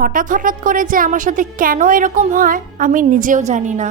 হঠাৎ হঠাৎ করে যে আমার সাথে কেন এরকম হয় আমি নিজেও জানি না।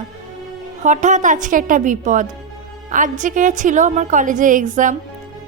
হঠাৎ আজকে একটা বিপদ। আজকে ছিল আমার কলেজে এক্সাম,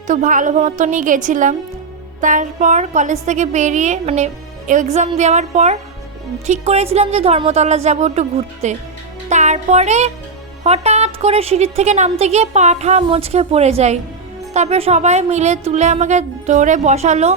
তো ভালো মতনই গেছিলাম। তারপর কলেজ থেকে বেরিয়ে মানে এক্সাম দেওয়ার পর ঠিক করেছিলাম যে ধর্মতলা যাব একটু ঘুরতে। তারপরে হঠাৎ করে সিঁড়ির থেকে নামতে গিয়ে পাঠা মুচকে পড়ে যাই। তারপরে সবাই মিলে তুলে আমাকে ধরে বসালো।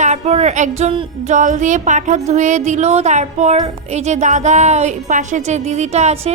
তারপর একজন জল দিয়ে পাঠা ধুয়ে দিল। তারপর এই যে দাদা, ওই পাশে যে দিদিটা আছে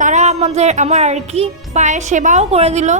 তারা আমার আর কি পায়ে সেবাও করে দিল,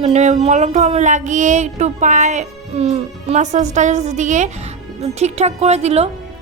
মানে মলম টলম লাগিয়ে একটু পায়ে মাসাজ টাসাজ দিয়ে ঠিকঠাক করে দিল।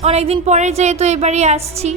অনেকদিন পরে যেহেতু এবারই আসছি,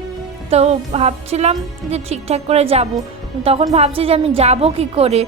তো ভাবছিলাম যে ঠিকঠাক করে যাব। তখন ভাবছি যে আমি যাব কি করে,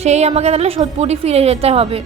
সেই আমাকে তাহলে সোদপুরই ফিরে যেতে হবে।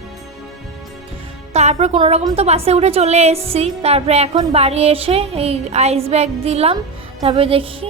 তারপর কোনো রকম তো বাসে উঠে চলে এসেছি। তারপরে এখন বাড়ি এসে এই আইস ব্যাগ দিলাম। তারপরে দেখি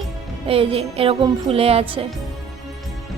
এই যে এরকম ফুলে আছে,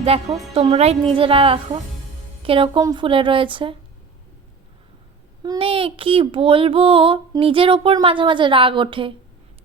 দেখো তোমরাই নিজেরা দেখো কীরকম ফুলে রয়েছে। মানে কি বলবো, নিজের ওপর মাঝে মাঝে রাগ ওঠে,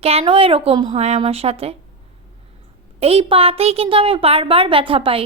কেন এরকম হয় আমার সাথে। এই পাতেই কিন্তু আমি বারবার ব্যথা পাই,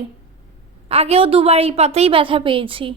আগেও দুবার এই পাতেই ব্যথা পেয়েছি,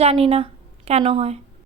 জানি না কেন হয়।